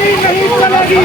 लड़ाई नहीं चलेगी।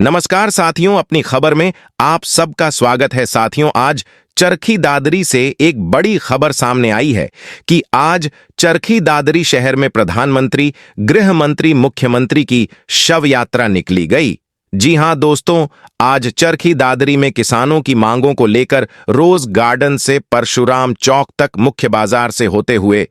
नमस्कार साथियों, अपनी खबर में आप सबका स्वागत है। साथियों, आज चरखी दादरी से एक बड़ी खबर सामने आई है कि आज चरखी दादरी शहर में प्रधानमंत्री, गृह मंत्री, मुख्यमंत्री की शव यात्रा निकली गई। जी हां दोस्तों, आज चरखी दादरी में किसानों की मांगों को लेकर रोज गार्डन से परशुराम चौक तक मुख्य बाजार से होते हुए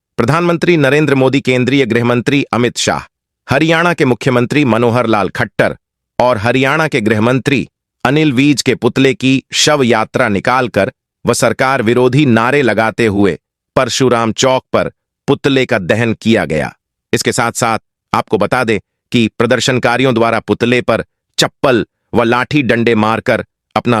प्रधानमंत्री नरेंद्र मोदी, केंद्रीय गृह मंत्री अमित शाह, हरियाणा के मुख्यमंत्री मनोहर लाल खट्टर और हरियाणा के गृह मंत्री अनिल विज के पुतले की शव यात्रा निकालकर व सरकार विरोधी नारे लगाते हुए परशुराम चौक पर पुतले का दहन किया गया। इसके साथ साथ आपको बता दें कि प्रदर्शनकारियों द्वारा पुतले पर चप्पल व लाठी डंडे मारकर अपना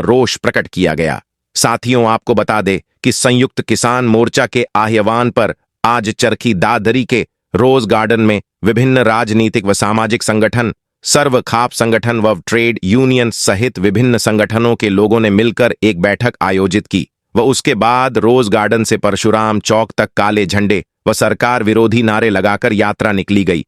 रोष प्रकट किया गया। साथियों, आपको बता दें कि संयुक्त किसान मोर्चा के आह्वान पर आज चरखी दादरी के रोज गार्डन में विभिन्न राजनीतिक व सामाजिक संगठन, सर्व खाप संगठन व ट्रेड यूनियन सहित विभिन्न संगठनों के लोगों ने मिलकर एक बैठक आयोजित की व उसके बाद रोज गार्डन से परशुराम चौक तक काले झंडे व सरकार विरोधी नारे लगाकर यात्रा निकली गई।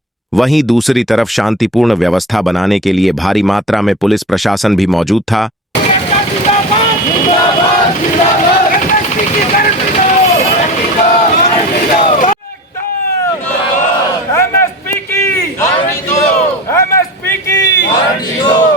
वहीं दूसरी तरफ शांतिपूर्ण व्यवस्था बनाने के लिए भारी मात्रा में पुलिस प्रशासन भी मौजूद था।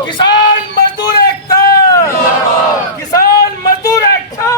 किसान मजदूर एकता, किसान मजदूर एकता।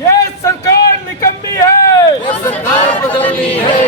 ये सरकार निकम्मी है, ये सरकार बदलनी है।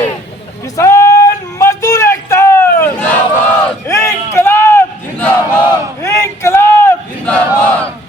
किसान मजदूर एकता जिंदाबाद, इंकलाब जिंदाबाद, इंकलाब जिंदाबाद।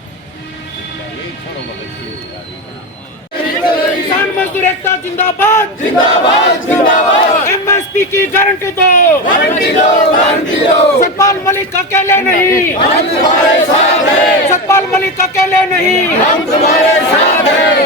किसान मजदूर एकता जिंदाबाद, जिंदाबाद, जिंदाबाद। एमएसपी की गारंटी दो, गारंटी दो, गारंटी दो। सतपाल मलिक अकेले नहीं, हम तुम्हारे साथ हैं। सतपाल मलिक अकेले नहीं, हम तुम्हारे साथ हैं।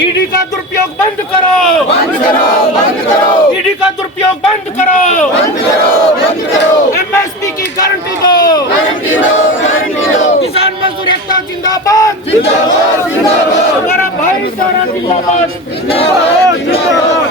ईडी का दुरुपयोग बंद करो, बंद करो, बंद करो। ईडी का दुरुपयोग बंद करो, बंद करो, बंद करो। एमएसपी की गारंटी दो, गारंटी दो, गारंटी दो। किसान मजदूर एकता जिंदाबाद, जिंदाबाद, जिंदाबाद। हमारा भाईचारा जिंदाबाद, जिंदाबाद, जिंदाबाद।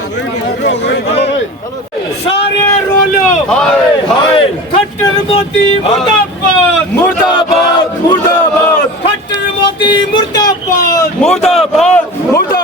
सारे रोलो हाय हाय, खट्टर मोदी मुर्दाबाद, मुर्दाबाद, मुर्दाबाद। खट्टर मोदी मुर्दाबाद, मुर्दाबाद, मुर्दाबाद।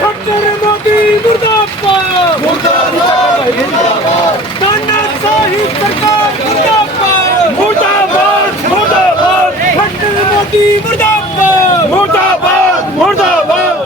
खट्टर मोदी मुर्दाबाद, मुर्दाबाद, मुर्दाबाद। तानाशाही सरकार मुर्दाबाद, मुर्दाबाद, मुर्दाबाद। खट्टर मोदी मुर्दाबाद, मुर्दाबाद, मुर्दाबाद।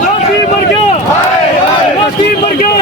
मोदी मर गया, मोदी मर गया,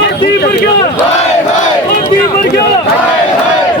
मोदी मर गया, मोदी मर गया,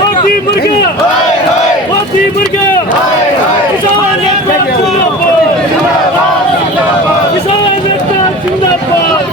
मोदी मर गया, मोदी मर गया। किसान एकता जिंदाबाद, किसान एकता जिंदाबाद,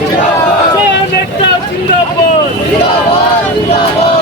किसान एकता जिंदाबाद।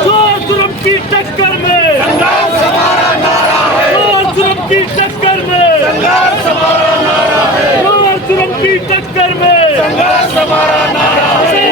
जो जुर्म की टक्कर में संघर्ष हमारा नारा है, जो जुर्म की टक्कर में संघर्ष हमारा नारा है, जो जुर्म की टक्कर में संघर्ष हमारा नारा है।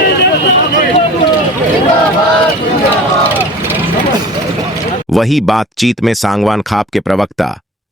वही बातचीत में सांगवान खाप के प्रवक्ता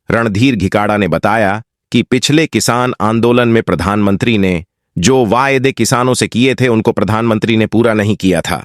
रणधीर घिकाड़ा ने बताया कि पिछले किसान आंदोलन में प्रधानमंत्री ने जो वायदे किसानों से किए थे उनको प्रधानमंत्री ने पूरा नहीं किया था।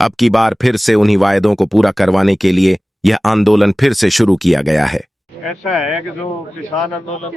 अब की बार फिर से उन्हीं वायदों को पूरा करवाने के लिए यह आंदोलन फिर से शुरू किया गया है। ऐसा है कि जो किसान आंदोलन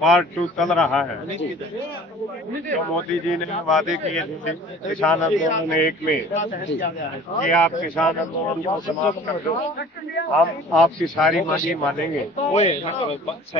पार्ट 2 चल रहा है, तो मोदी जी ने वादे किए थे किसान आंदोलन 1 में कि आप किसान आंदोलन को समाप्त कर दो, हम आपकी सारी मांगे मानेंगे।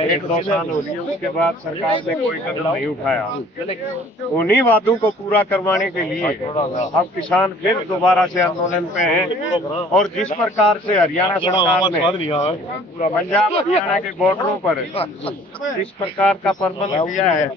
1-2 साल हो गए, उसके बाद सरकार ने कोई कदम नहीं उठाया। उन्हीं वादों को पूरा करवाने के लिए अब किसान फिर दोबारा से आंदोलन पे हैं। और जिस प्रकार से हरियाणा सरकार ने पंजाब हरियाणा के बॉर्डरों पर इस प्रकार का प्रबंध किया है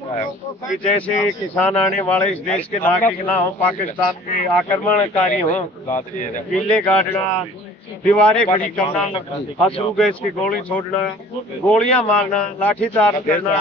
कि जैसे किसान आने वाले इस देश के नागरिक ना हो, पाकिस्तान के आक्रमणकारी हो, किले गाड़ना, दीवारें खड़ी करना, अश्रु गैस की गोली छोड़ना, गोलियां मारना, लाठीचार्ज करना,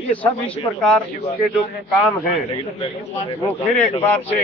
ये सब इस प्रकार के जो काम हैं वो फिर एक बार से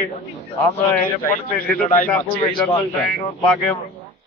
हम जब पढ़ते थे तो किताबों में जनरल डायर और बागे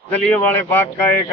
दलियों वाले बाग का एक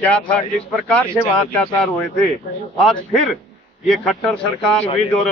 क्या था, इस प्रकार से वहाँ अत्याचार हुए थे। आज फिर ये खट्टर सरकार विद और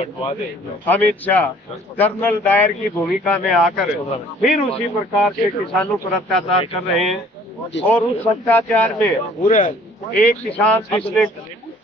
अमित शाह जनरल डायर की भूमिका में आकर फिर उसी प्रकार से किसानों पर अत्याचार कर रहे हैं। और उस अत्याचार में एक किसान जिसने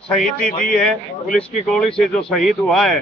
शहीदी दी है, पुलिस की गोली से जो शहीद हुआ है,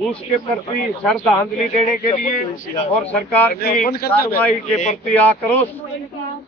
उसके प्रति श्रद्धांजलि देने के लिए और सरकार की कार्रवाई के प्रति आक्रोश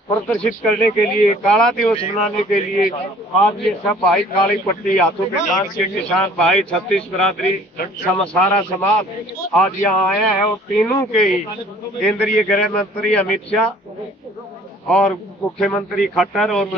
प्रदर्शित करने के लिए, काला दिवस मनाने के लिए आज ये सब भाई काली पट्टी हाथों के बांध के किसान भाई, छत्तीस बिरादरी, सारा समाज आज यहाँ आया है। और तीनों के ही केंद्रीय गृह मंत्री अमित शाह और मुख्यमंत्री खट्टर और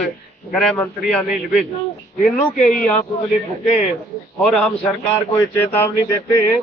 गृह मंत्री अनिल विज, तीनों के ही यहाँ पुतले फूके हैं। और हम सरकार को ये चेतावनी देते हैं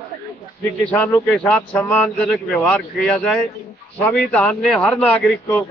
कि किसानों के साथ सम्मानजनक व्यवहार किया जाए। संविधान ने हर नागरिक को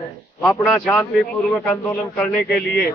अपना शांतिपूर्वक आंदोलन करने के लिए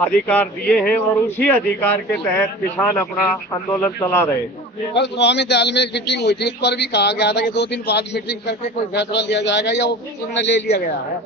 अधिकार दिए हैं और उसी अधिकार के तहत किसान अपना आंदोलन चला रहे हैं। कल स्वामी दयाल में एक मीटिंग हुई थी, उस पर भी कहा गया था कि 2 दिन बाद मीटिंग करके कोई फैसला लिया जाएगा, या वो निर्णय ले लिया गया है?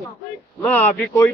ना, अभी कोई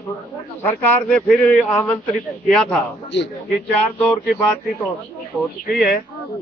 सरकार ने फिर आमंत्रित किया था कि 4 दौर की बातचीत हो चुकी है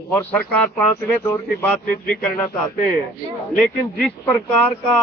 और सरकार 5वें दौर की बातचीत भी करना चाहते हैं। लेकिन जिस प्रकार का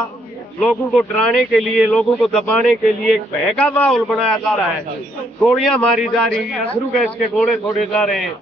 लोगों को डराने के लिए, लोगों को दबाने के लिए एक भय का माहौल बनाया जा रहा है, गोलियां मारी जा रही है, अश्रु गैस के गोले छोड़े जा रहे हैं,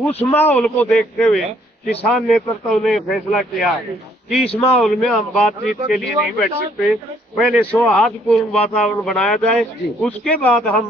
उस माहौल को देखते हुए किसान नेतृत्व ने फैसला किया कि इस माहौल में हम बातचीत के लिए नहीं बैठ सकते। पहले सौहार्दपूर्ण वातावरण बनाया जाए, उसके बाद हम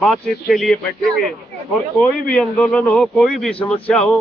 बातचीत के लिए बैठेंगे। और कोई भी आंदोलन हो, कोई भी समस्या हो,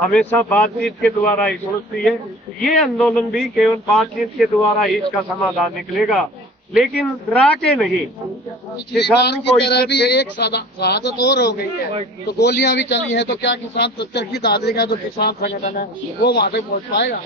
हमेशा बातचीत के द्वारा ही सुलझती है। ये आंदोलन भी केवल बातचीत के द्वारा ही इसका समाधान निकलेगा, लेकिन डरा के नहीं। किसानों की तरह भी एक शहादत और हो गई है, तो गोलियां भी चली हैं, तो क्या किसान चरखी दादरी का जो किसान संगठन है वो वहाँ पे पहुँच पाएगा?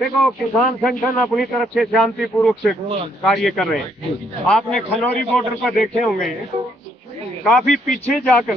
देखो, किसान संगठन अपनी तरफ से शांतिपूर्वक से कार्य कर रहे हैं। आपने खनौरी बॉर्डर पर देखे होंगे, काफी पीछे जाकर,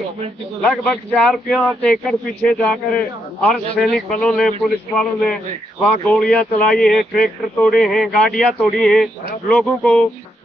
लगभग 4-5 एकड़ पीछे जाकर अर्धसैनिक बलों ने, पुलिस वालों ने वहाँ गोलियां चलाई हैं, ट्रैक्टर तोड़े हैं, गाड़ियां तोड़ी हैं, लोगों को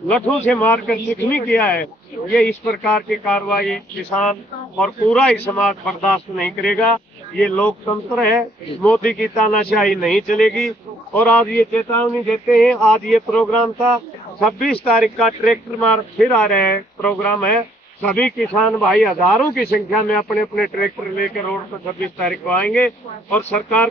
लठों से मारकर जख्मी किया है। ये इस प्रकार की कार्रवाई किसान और पूरा ही समाज बर्दाश्त नहीं करेगा। ये लोकतंत्र है, मोदी की तानाशाही नहीं चलेगी। और आज ये चेतावनी देते हैं। आज ये प्रोग्राम था, 26 तारीख का ट्रैक्टर मार्च फिर आ रहे हैं, प्रोग्राम है। सभी किसान भाई हजारों की संख्या में अपने अपने ट्रैक्टर लेकर रोड पर 26 तारीख को आएंगे। और सरकार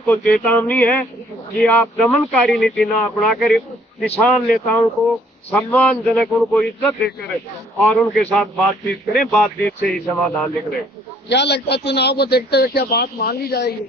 को चेतावनी है कि आप दमनकारी नीति न अपनाकर किसान नेताओं को सम्मानजनक, उनको इज्जत देकर और उनके साथ बातचीत करें। बातचीत से ही समाधान निकले। क्या लगता है चुनाव को देखते हुए क्या बात मांगी जाएगी?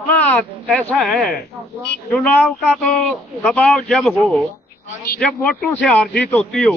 हाँ, ऐसा है, चुनाव का तो दबाव जब हो, जब वोटों से हार जीत होती हो।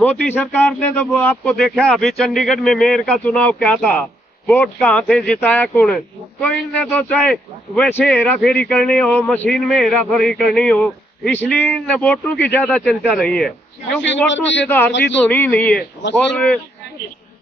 मोदी सरकार ने तो आपको देखा, अभी चंडीगढ़ में मेयर का चुनाव क्या था, वोट कहाँ से जिताया कौन? तो इनने तो चाहे वैसे हेरा फेरी करनी हो, मशीन में हेरा फेरी करनी हो, इसलिए इन वोटों की ज्यादा चिंता नहीं है, क्योंकि वोटों से तो हार जीत होनी ही नहीं है। और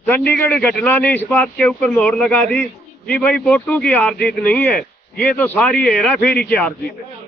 चंडीगढ़ घटना ने इस बात के ऊपर मोहर लगा दी कि भाई वोटों की हार जीत नहीं है, ये तो सारी हेरा फेरी की हार जीत है।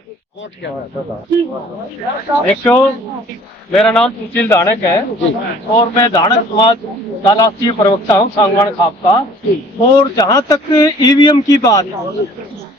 मेरा नाम सुशील धानक है और मैं धानक समाज का राष्ट्रीय प्रवक्ता हूँ, सांगवान खाप का। और जहाँ तक ईवीएम की बात,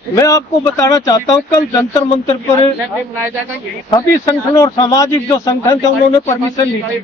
मैं आपको बताना चाहता हूँ, कल जंतर मंतर पर सभी संगठन और सामाजिक जो संगठन थे उन्होंने परमिशन ली थी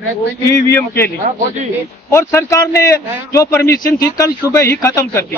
ईवीएम के लिए, और सरकार ने जो परमिशन थी कल सुबह ही खत्म कर दी।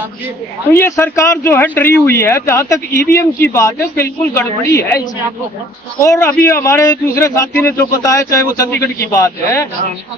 तो ये सरकार जो है डरी हुई है। जहाँ तक ईवीएम की बात है, बिल्कुल गड़बड़ी है इसमें। और अभी हमारे दूसरे साथी ने जो बताया, चाहे वो चंडीगढ़ की बात है,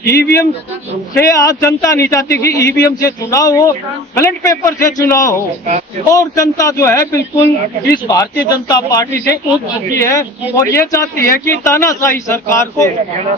ईवीएम से आज जनता नहीं चाहती कि ईवीएम से चुनाव हो, बैलेट पेपर से चुनाव हो। और जनता जो है बिल्कुल बिल्कुल इस भारतीय जनता पार्टी से उठ चुकी है और ये चाहती है कि तानाशाही सरकार को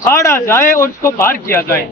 हारा जाए और इसको बाहर किया जाए।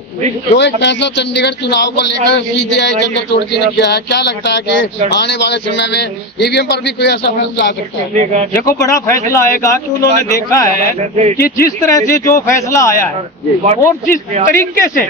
जो एक फैसला चंडीगढ़ चुनाव को लेकर सीबीआई चंद्रचूड़ जी ने किया है, क्या लगता है कि आने वाले समय में ईवीएम पर भी कोई ऐसा फैसला आ सकता है? देखो, बड़ा फैसला आएगा कि उन्होंने देखा है कि जिस तरह से जो फैसला आया है और जिस तरीके से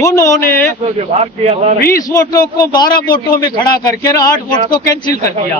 उन्होंने 20 वोटों को 12 वोटों में खड़ा करके 8 वोट को कैंसिल कर दिया,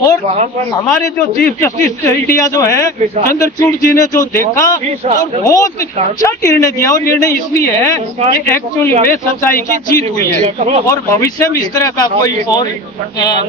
और हमारे जो चीफ जस्टिस इंडिया जो है चंद्रचूड़ जी ने जो देखा और बहुत अच्छा निर्णय दिया, और निर्णय इसलिए है कि एक्चुअली में सच्चाई की जीत हुई है और भविष्य में इस तरह का कोई और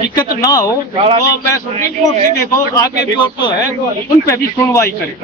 दिक्कत ना हो, तो मैं सुप्रीम कोर्ट से देखो आगे भी और जो है उन पे भी सुनवाई करें।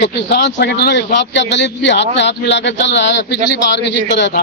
तो किसान संगठनों के साथ क्या दलित भी हाथ से हाथ मिलाकर चल रहा है? पिछली बार भी जिस तरह था।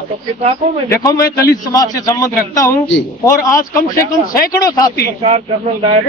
देखो, मैं दलित समाज से संबंध रखता हूँ और आज कम से कम सैकड़ों साथी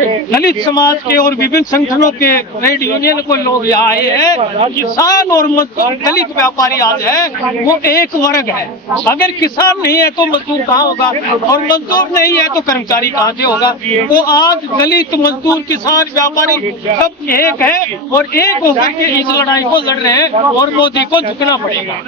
दलित समाज के और विभिन्न संगठनों के ट्रेड यूनियन को लोग यहाँ आए हैं। किसान और मजदूर दलित व्यापारी आज है वो एक वर्ग है। अगर किसान नहीं है तो मजदूर कहाँ होगा, और मजदूर नहीं है तो कर्मचारी कहाँ से होगा? तो आज दलित, मजदूर, किसान, व्यापारी सब एक है और एक होकर के इस लड़ाई को लड़ रहे हैं और मोदी को झुकना पड़ेगा।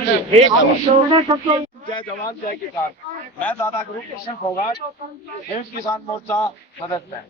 जय जवान जय किसान। मैं दादा गुरु कृष्ण फोगाट, संयुक्त किसान मोर्चा सदस्य है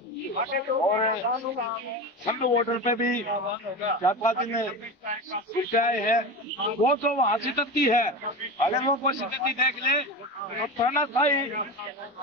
और संघ वोटर पे भी 4-5 दिन में आए हैं। वो तो वहाँ स्थिति है, अगर वो कोई स्थिति देख ले तो तानाशाही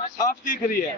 साफ दिख रही है।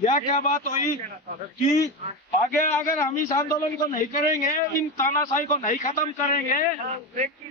यह क्या बात हुई कि आगे अगर हम इस आंदोलन को नहीं करेंगे, इन तानाशाही को नहीं खत्म करेंगे,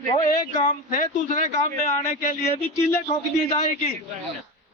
तो एक गांव से दूसरे गांव में आने के लिए भी किले ठोक दी जाएगी।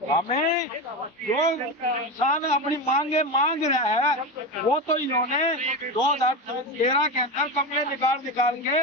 हमें जो किसान अपनी मांगे मांग रहा है वो तो इन्होंने 2013 के अंदर कपड़े निकाल के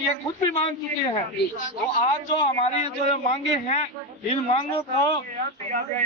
ये खुद भी मांग चुके हैं। तो आज जो हमारी जो मांगे हैं, इन मांगों को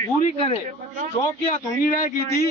पूरी करे, जो कि अधूरी रह गई थी।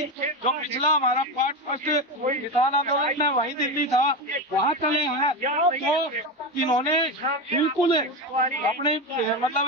जो पिछला हमारा पार्ट फर्स्ट किसान आंदोलन में वही दिल्ली था, वहाँ चले हैं, तो इन्होंने बिल्कुल अपने मतलब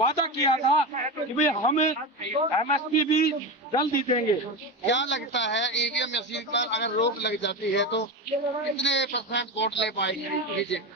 वादा किया था कि भाई हम MSP भी जल्दी देंगे। क्या लगता है ईवीएम मशीन पर अगर रोक लग जाती है तो कितने % वोट ले पाएगी बीजेपी?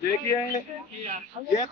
देखिए, ये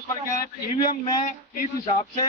प्रक्रिया ईवीएम में इस हिसाब से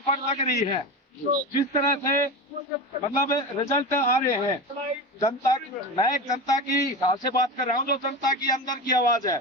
पर लग रही है, जिस तरह से मतलब रिजल्ट आ रहे हैं जनता, मैं जनता की हिसाब से बात कर रहा हूँ, जो जनता की अंदर की आवाज है,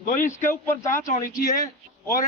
तो इसके ऊपर जांच होनी चाहिए और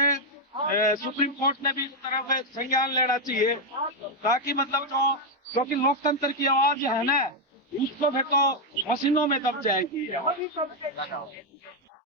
सुप्रीम कोर्ट ने भी इस तरफ संज्ञान लेना चाहिए, ताकि मतलब क्योंकि लोकतंत्र की आवाज है ना, उसको फिर तो मशीनों में दब जाएगी।